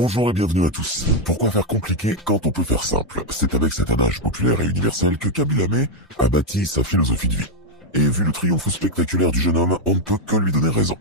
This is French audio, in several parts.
Bonjour et bienvenue à tous. Pourquoi faire compliqué quand on peut faire simple? C'est avec cet adage populaire et universel que Kaby Lame a bâti sa philosophie de vie. Et vu le triomphe spectaculaire du jeune homme, on ne peut que lui donner raison.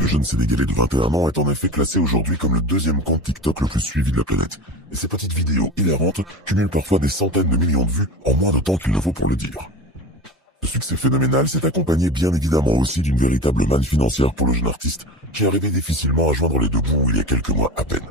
Le jeune Sénégalais de 21 ans est en effet classé aujourd'hui comme le deuxième compte TikTok le plus suivi de la planète. Et ses petites vidéos hilarantes cumulent parfois des centaines de millions de vues en moins de temps qu'il ne faut pour le dire. Ce succès phénoménal s'est accompagné bien évidemment aussi d'une véritable manne financière pour le jeune artiste, qui arrivait difficilement à joindre les deux bouts il y a quelques mois à peine.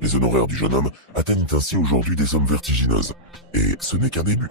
Les honoraires du jeune homme atteignent ainsi aujourd'hui des sommes vertigineuses. Et ce n'est qu'un début.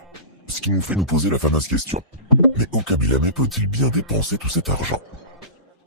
Ce qui nous fait nous poser la fameuse question. Mais où Kaby Lame peut-il bien dépenser tout cet argent?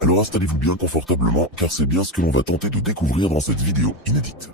Alors installez-vous bien confortablement, car c'est bien ce que l'on va tenter de découvrir dans cette vidéo inédite.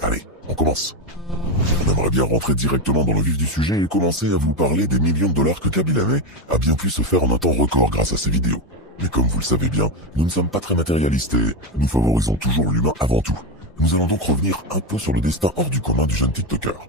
Allez, on commence. On aimerait bien rentrer directement dans le vif du sujet et commencer à vous parler des millions de dollars que Kaby Lame a bien pu se faire en un temps record grâce à ses vidéos. Mais comme vous le savez bien, nous ne sommes pas très matérialistes et nous favorisons toujours l'humain avant tout. Nous allons donc revenir un peu sur le destin hors du commun du jeune TikToker.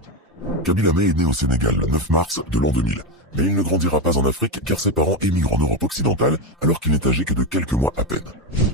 Kaby Lame est né au Sénégal le 9 mars de l'an 2000. Mais il ne grandira pas en Afrique car ses parents émigrent en Europe occidentale alors qu'il n'est âgé que de quelques mois à peine.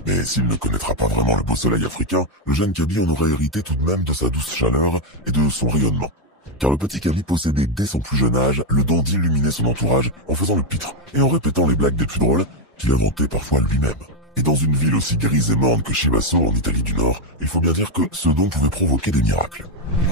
Mais s'il ne connaîtra pas vraiment le beau soleil africain, le jeune Kaby en aurait hérité tout de même de sa douce chaleur et de son rayonnement. Car le petit Kaby possédait dès son plus jeune âge le don d'illuminer son entourage en faisant le pitre et en répétant les blagues des plus drôles qu'il inventait parfois lui-même. Et dans une ville aussi grise et morne que Chivasso en Italie du Nord, il faut bien dire que ce don pouvait provoquer des miracles.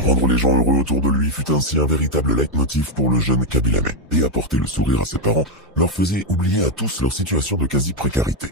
Rendre les gens heureux autour de lui fut ainsi un véritable leitmotiv pour le jeune Kaby Lame, et apporter le sourire à ses parents leur faisait oublier à tous leur situation de quasi-précarité.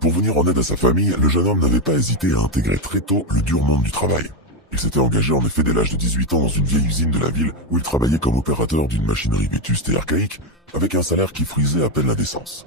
Pour venir en aide à sa famille, le jeune homme n'avait pas hésité à intégrer très tôt le dur monde du travail. Il s'était engagé en effet dès l'âge de 18 ans dans une vieille usine de la ville où il travaillait comme opérateur d'une machinerie vétuste et archaïque, avec un salaire qui frisait à peine la décence.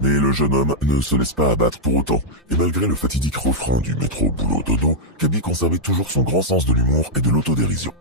Mais le jeune homme ne se laisse pas abattre pour autant, et malgré le fatidique refrain du métro boulot dodo, Kaby conservait toujours son grand sens de l'humour et de l'autodérision.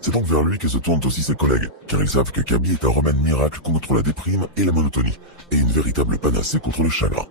C'est donc vers lui que se tournent aussi ses collègues, car ils savent que Kaby est un remède miracle contre la déprime et la monotonie, et une véritable panacée contre le chagrin.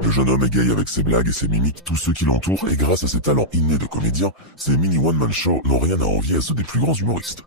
Le jeune homme égaye avec ses blagues et ses mimiques tous ceux qui l'entourent, et grâce à ses talents innés de comédien, ses mini one-man shows n'ont rien à envier à ceux des plus grands humoristes.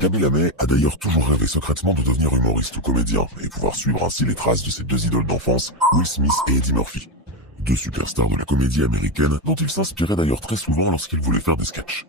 Kaby Lame a d'ailleurs toujours rêvé secrètement de devenir humoriste ou comédien, et pouvoir suivre ainsi les traces de ses deux idoles d'enfance, Will Smith et Eddie Murphy. Deux superstars de la comédie américaine, dont il s'inspirait d'ailleurs très souvent lorsqu'il voulait faire des sketchs.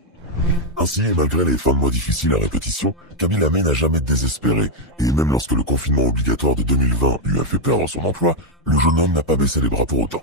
Ainsi, malgré les fins de mois difficiles à répétition, Kaby Lame n'a jamais désespéré, et même lorsque le confinement obligatoire de 2020 lui a fait perdre son emploi, le jeune homme n'a pas baissé les bras pour autant.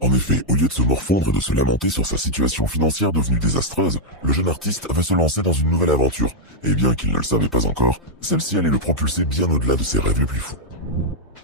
En effet, au lieu de se morfondre et de se lamenter sur sa situation financière devenue désastreuse, le jeune artiste va se lancer dans une nouvelle aventure, et bien qu'il ne le savait pas encore, celle-ci allait le propulser bien au-delà de ses rêves les plus fous.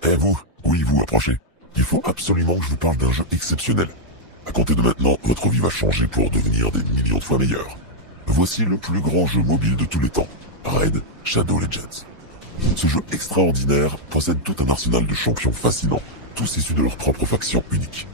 Eh vous, oui vous, approchez. Il faut absolument que je vous parle d'un jeu exceptionnel. À compter de maintenant, votre vie va changer pour devenir des millions de fois meilleure. Voici le plus grand jeu mobile de tous les temps, Raid Shadow Legends. Ce jeu extraordinaire possède tout un arsenal de champions fascinants, tous issus de leur propre faction unique.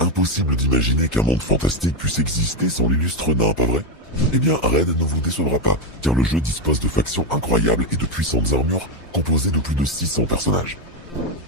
Impossible d'imaginer qu'un monde fantastique puisse exister sans l'illustre nain, pas vrai? Eh bien, Raid ne vous décevra pas, car le jeu dispose de factions incroyables et de puissantes armures composées de plus de 600 personnages.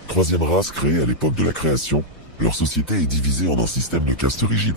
Troisième race créée à l'époque de la création, leur société est divisée en un système de castes rigides.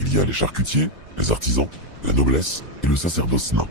Il y a les charcutiers, les artisans, la noblesse et le sacerdoce nain.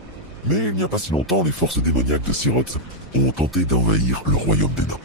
Mais il n'y a pas si longtemps, les forces démoniaques de Siroth ont tenté d'envahir le royaume des nains.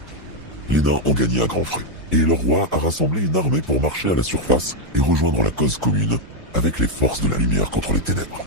Les nains ont gagné à grands frais, et le roi a rassemblé une armée pour marcher à la surface et rejoindre la cause commune avec les forces de la lumière contre les ténèbres.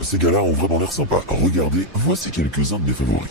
Ces gars-là ont vraiment l'air sympas. Regardez, voici quelques-uns de mes favoris.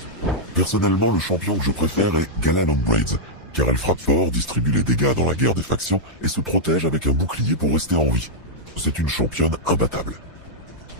Personnellement, le champion que je préfère est Gala Longbraids, car elle frappe fort, distribue les dégâts dans la guerre des factions et se protège avec un bouclier pour rester en vie. C'est une championne imbattable.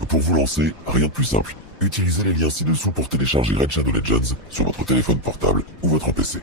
Pour vous lancer, rien de plus simple. Utilisez les liens ci-dessous pour télécharger Raid Shadow Legends sur votre téléphone portable ou votre PC.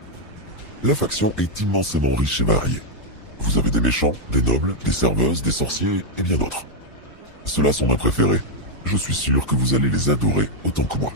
La faction est immensément riche et variée. Vous avez des méchants, des nobles, des serveuses, des sorciers et bien d'autres. Ceux-là sont mes préférés. Je suis sûr que vous allez les adorer autant que moi.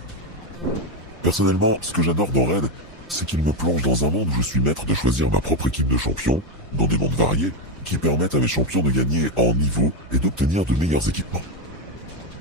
Personnellement, ce que j'adore dans Raid, c'est qu'il me plonge dans un monde où je suis maître de choisir ma propre équipe de champions, dans des mondes variés, qui permettent à mes champions de gagner en niveau et d'obtenir de meilleurs équipements.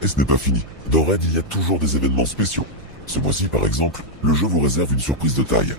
Et ce n'est pas fini. Dans Raid, il y a toujours des événements spéciaux. Ce mois-ci, par exemple, le jeu vous réserve une surprise de taille.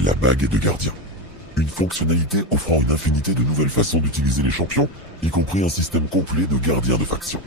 La bague de gardien. Une fonctionnalité offrant une infinité de nouvelles façons d'utiliser les champions, y compris un système complet de gardiens de faction.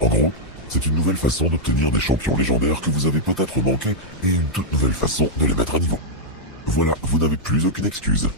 En gros, c'est une nouvelle façon d'obtenir des champions légendaires que vous avez peut-être manqué et une toute nouvelle façon de les mettre à niveau. Voilà, vous n'avez plus aucune excuse.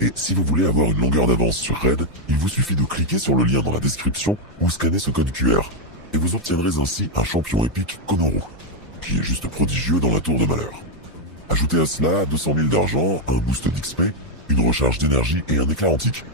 Et si vous voulez avoir une longueur d'avance sur Red, il vous suffit de cliquer sur le lien dans la description ou scanner ce code QR. Et vous obtiendrez ainsi un champion épique Konoru, qui est juste prodigieux dans la tour de malheur. Ajoutez à cela 200 000 d'argent, un boost d'XP, une recharge d'énergie et un éclat antique.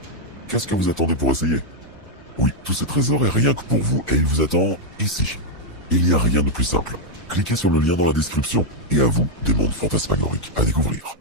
Qu'est-ce que vous attendez pour essayer? Oui, tous ces trésors est rien que pour vous et il vous attend ici. Il n'y a rien de plus simple. Cliquez sur le lien dans la description et à vous des mondes fantasmagoriques à découvrir.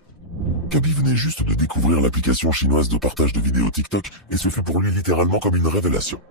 Kaby venait juste de découvrir l'application chinoise de partage de vidéos TikTok et ce fut pour lui littéralement comme une révélation.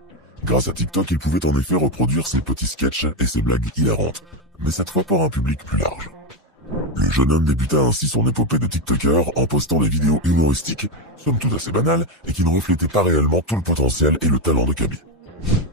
Grâce à TikTok, il pouvait en effet reproduire ses petits sketchs et ses blagues hilarantes, mais cette fois pour un public plus large. Le jeune homme débuta ainsi son épopée de TikToker en postant des vidéos humoristiques, somme toute assez banales, et qui ne reflétaient pas réellement tout le potentiel et le talent de Kaby.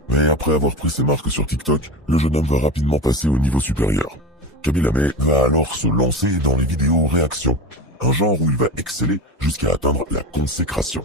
Mais après avoir pris ses marques sur TikTok, le jeune homme va rapidement passer au niveau supérieur. Kaby Lame va alors se lancer dans les vidéos réactions, un genre où il va exceller jusqu'à atteindre la consécration.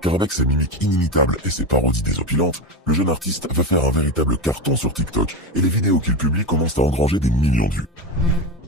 Car avec ses mimiques inimitables et ses parodies désopilantes, le jeune artiste va faire un véritable carton sur TikTok et les vidéos qu'il publie commencent à engranger des millions de vues.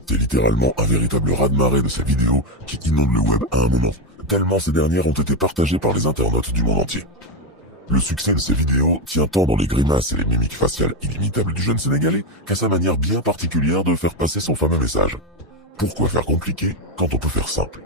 C'est littéralement un véritable raz-de-marée de ces vidéos qui inondent le web à un moment, tellement ces dernières ont été partagées par les internautes du monde entier. Le succès de ces vidéos tient tant dans les grimaces et les mimiques faciales inimitables du jeune Sénégalais qu'à sa manière bien particulière de faire passer son fameux message. Pourquoi faire compliqué quand on peut faire simple?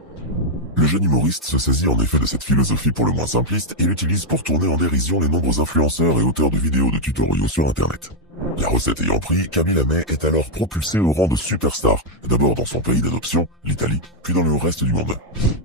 Le jeune humoriste se saisit en effet de cette philosophie pour le moins simpliste et l'utilise pour tourner en dérision les nombreux influenceurs et auteurs de vidéos de tutoriaux sur internet. La recette ayant pris, Kaby Lame est alors propulsé au rang de superstar, d'abord dans son pays d'adoption, l'Italie, puis dans le reste du monde.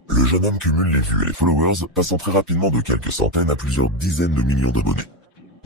Le jeune homme cumule les vues et les followers, passant très rapidement de quelques centaines à plusieurs dizaines de millions d'abonnés.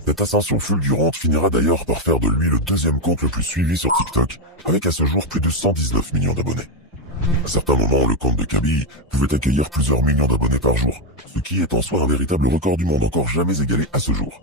Cette ascension fulgurante finira d'ailleurs par faire de lui le deuxième compte le plus suivi sur TikTok, avec à ce jour plus de 119 millions d'abonnés. À certains moments, le compte de Kaby pouvait accueillir plusieurs millions d'abonnés par jour, ce qui est en soi un véritable record du monde encore jamais égalé à ce jour.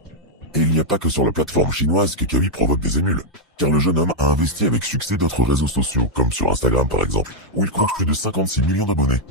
Et il n'y a pas que sur la plateforme chinoise que Kaby provoque des émules, car le jeune homme a investi avec succès d'autres réseaux sociaux, comme sur Instagram par exemple, où il compte plus de 56 millions d'abonnés.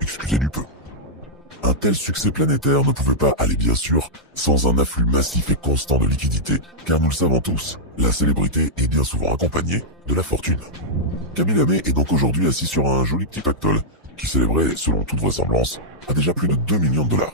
Excusez du peu. Un tel succès planétaire ne pouvait pas aller bien sûr sans un afflux massif et constant de liquidités, car nous le savons tous, la célébrité est bien souvent accompagnée de la fortune. Kaby Lame est donc aujourd'hui assis sur un joli petit pactole, qui célébrait, selon toute vraisemblance, à déjà plus de 2 millions de dollars.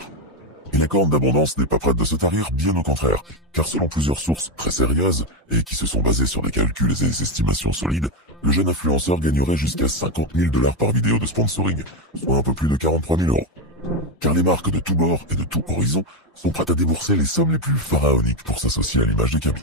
Et la corne d'abondance n'est pas prête de se tarir, bien au contraire, car selon plusieurs sources très sérieuses, et qui se sont basées sur des calculs et des estimations solides, le jeune influenceur gagnerait jusqu'à 50 000 $ par vidéo de sponsoring, soit un peu plus de 43 000 €. Car les marques de tous bords et de tout horizon sont prêtes à débourser les sommes les plus pharaoniques pour s'associer à l'image de Kaby.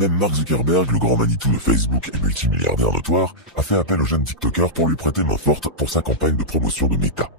Même Mark Zuckerberg, le grand Manitou de Facebook et multimilliardaire notoire, a fait appel au jeune TikToker pour lui prêter main forte pour sa campagne de promotion de Meta.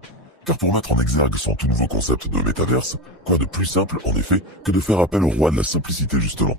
Car pour mettre en exergue son tout nouveau concept de métaverse, quoi de plus simple en effet que de faire appel au roi de la simplicité justement.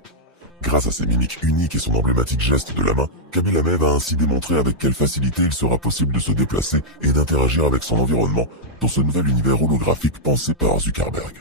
Grâce à ses mimiques uniques et son emblématique geste de la main, Kaby Lame va ainsi démontrer avec quelle facilité il sera possible de se déplacer et d'interagir avec son environnement dans ce nouvel univers holographique pensé par Zuckerberg.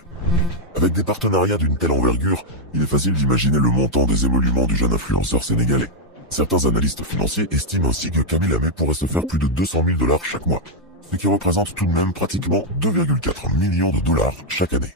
Avec des partenariats d'une telle envergure, il est facile d'imaginer le montant des émoluments du jeune influenceur sénégalais. Certains analystes financiers estiment ainsi que Kaby Lame pourrait se faire plus de 200 000 $ chaque mois, ce qui représente tout de même pratiquement 2,4 millions de dollars chaque année.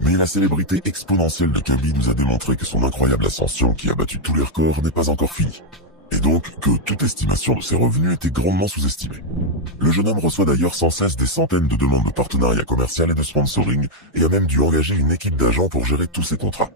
Mais la célébrité exponentielle de Kaby nous a démontré que son incroyable ascension qui a battu tous les records n'est pas encore finie. Et donc que toute estimation de ses revenus était grandement sous-estimée. Le jeune homme reçoit d'ailleurs sans cesse des centaines de demandes de partenariat commercial et de sponsoring, et a même dû engager une équipe d'agents pour gérer tous ses contrats.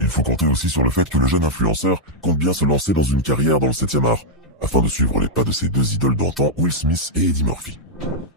Il faut compter aussi sur le fait que le jeune influenceur compte bien se lancer dans une carrière dans le 7e art, afin de suivre les pas de ses deux idoles d'antan, Will Smith et Eddie Murphy.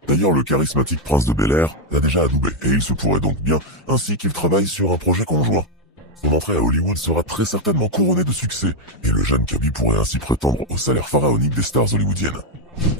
D'ailleurs, le charismatique prince de Bel-Air l'a déjà adoubé, et il se pourrait donc bien ainsi qu'il travaille sur un projet conjoint. Son entrée à Hollywood sera très certainement couronnée de succès, et le jeune Kaby pourrait ainsi prétendre au salaire pharaonique des stars hollywoodiennes.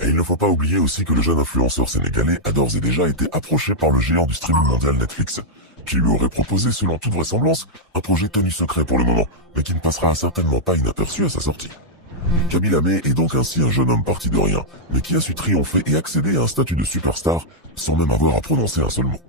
Et il ne faut pas oublier aussi que le jeune influenceur sénégalais a d'ores et déjà été approché par le géant du streaming mondial Netflix, qui lui aurait proposé, selon toute vraisemblance, un projet tenu secret pour le moment, mais qui ne passera certainement pas inaperçu à sa sortie. Kaby Lame est donc ainsi un jeune homme parti de rien, mais qui a su triompher et accéder à un statut de superstar, sans même avoir à prononcer un seul mot.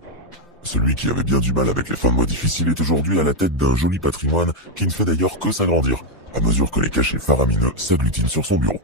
Celui qui avait bien du mal avec les fins de mois difficiles est aujourd'hui à la tête d'un joli patrimoine qui ne fait d'ailleurs que s'agrandir, à mesure que les cachets faramineux s'agglutinent sur son bureau.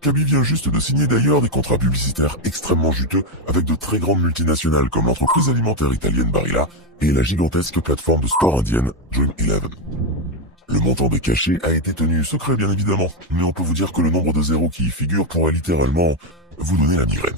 Kaby vient juste de signer d'ailleurs des contrats publicitaires extrêmement juteux avec de très grandes multinationales comme l'entreprise alimentaire italienne Barilla et la gigantesque plateforme de sport indienne Dream 11. Le montant des cachets a été tenu secret bien évidemment, mais on peut vous dire que le nombre de zéros qui y figure pourrait littéralement vous donner la migraine.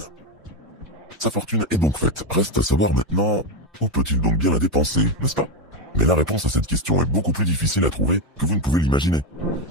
Sa fortune est donc faite. Reste à savoir maintenant, où peut-il donc bien la dépenser, n'est-ce pas? Mais la réponse à cette question est beaucoup plus difficile à trouver que vous ne pouvez l'imaginer.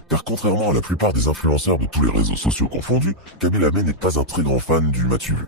Car contrairement à la plupart des influenceurs de tous les réseaux sociaux confondus, Kaby Lame n'est pas un très grand fan du matu vu.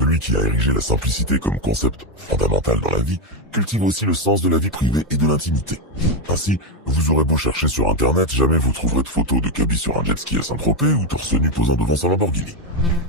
Celui qui a érigé la simplicité comme concept fondamental dans la vie, cultive aussi le sens de la vie privée et de l'intimité. Ainsi, vous aurez beau chercher sur internet, jamais vous trouverez de photos de Kaby sur un jet ski à Saint-Tropez ou torse nu posant devant son Lamborghini.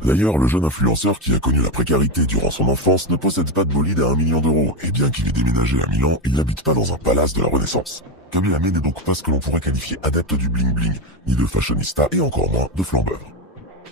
D'ailleurs, le jeune influenceur qui a connu la précarité durant son enfance ne possède pas de bolide à 1 million d'euros, et bien qu'il ait déménagé à Milan, il n'habite pas dans un palace de la Renaissance. Kaby Lame n'est donc pas ce que l'on pourrait qualifier adepte du bling-bling, ni de fashionista et encore moins de flambeur.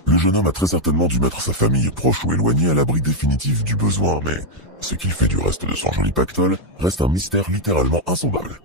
Le jeune homme a très certainement dû mettre sa famille, proche ou éloignée, à l'abri définitif du besoin, mais ce qu'il fait du reste de son joli pactole reste un mystère littéralement insondable.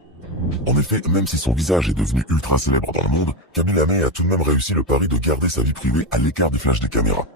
En effet, même si son visage est devenu ultra célèbre dans le monde, Kaby Lame a tout de même réussi le pari de garder sa vie privée à l'écart des flashs des caméras.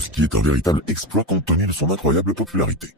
Ce qui est un véritable exploit compte tenu de son incroyable popularité.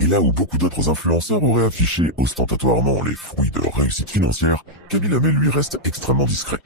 Et là où beaucoup d'autres influenceurs auraient affiché ostentatoirement les fruits de leur réussite financière, Kaby Lame lui reste extrêmement discret.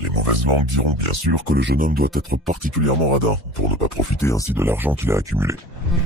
Les mauvaises langues diront bien sûr que le jeune homme doit être particulièrement radin pour ne pas profiter ainsi de l'argent qu'il a accumulé.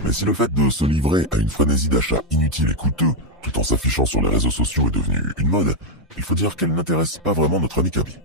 Mais si le fait de se livrer à une frénésie d'achat inutile et coûteux, tout en s'affichant sur les réseaux sociaux est devenu une mode, il faut dire qu'elle n'intéresse pas vraiment notre ami Kaby.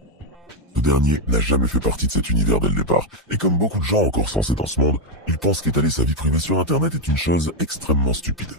Ce dernier n'a jamais fait partie de cet univers dès le départ, et comme beaucoup de gens encore sensés dans ce monde, il pense qu'étaler sa vie privée sur internet est une chose extrêmement stupide.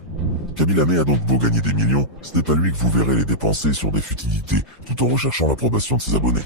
Kaby Lame a donc beau gagner des millions, ce n'est pas lui que vous verrez les dépenser sur des futilités, tout en recherchant l'approbation de ses abonnés.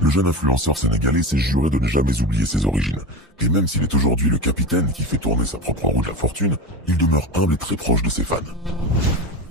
Le jeune influenceur sénégalais s'est juré de ne jamais oublier ses origines, et même s'il est aujourd'hui le capitaine qui fait tourner sa propre roue de la fortune, il demeure humble et très proche de ses fans.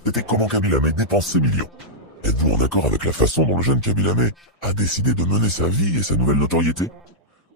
C'était comment Kaby Lame dépense ses millions. Êtes-vous en accord avec la façon dont le jeune Kaby Lame a décidé de mener sa vie et sa nouvelle notoriété?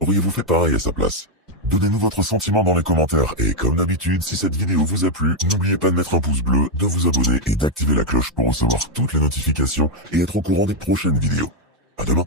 Auriez-vous fait pareil à sa place? Donnez-nous votre sentiment dans les commentaires, et comme d'habitude, si cette vidéo vous a plu, n'oubliez pas de mettre un pouce bleu, de vous abonner et d'activer la cloche pour recevoir toutes les notifications et être au courant des prochaines vidéos. À demain!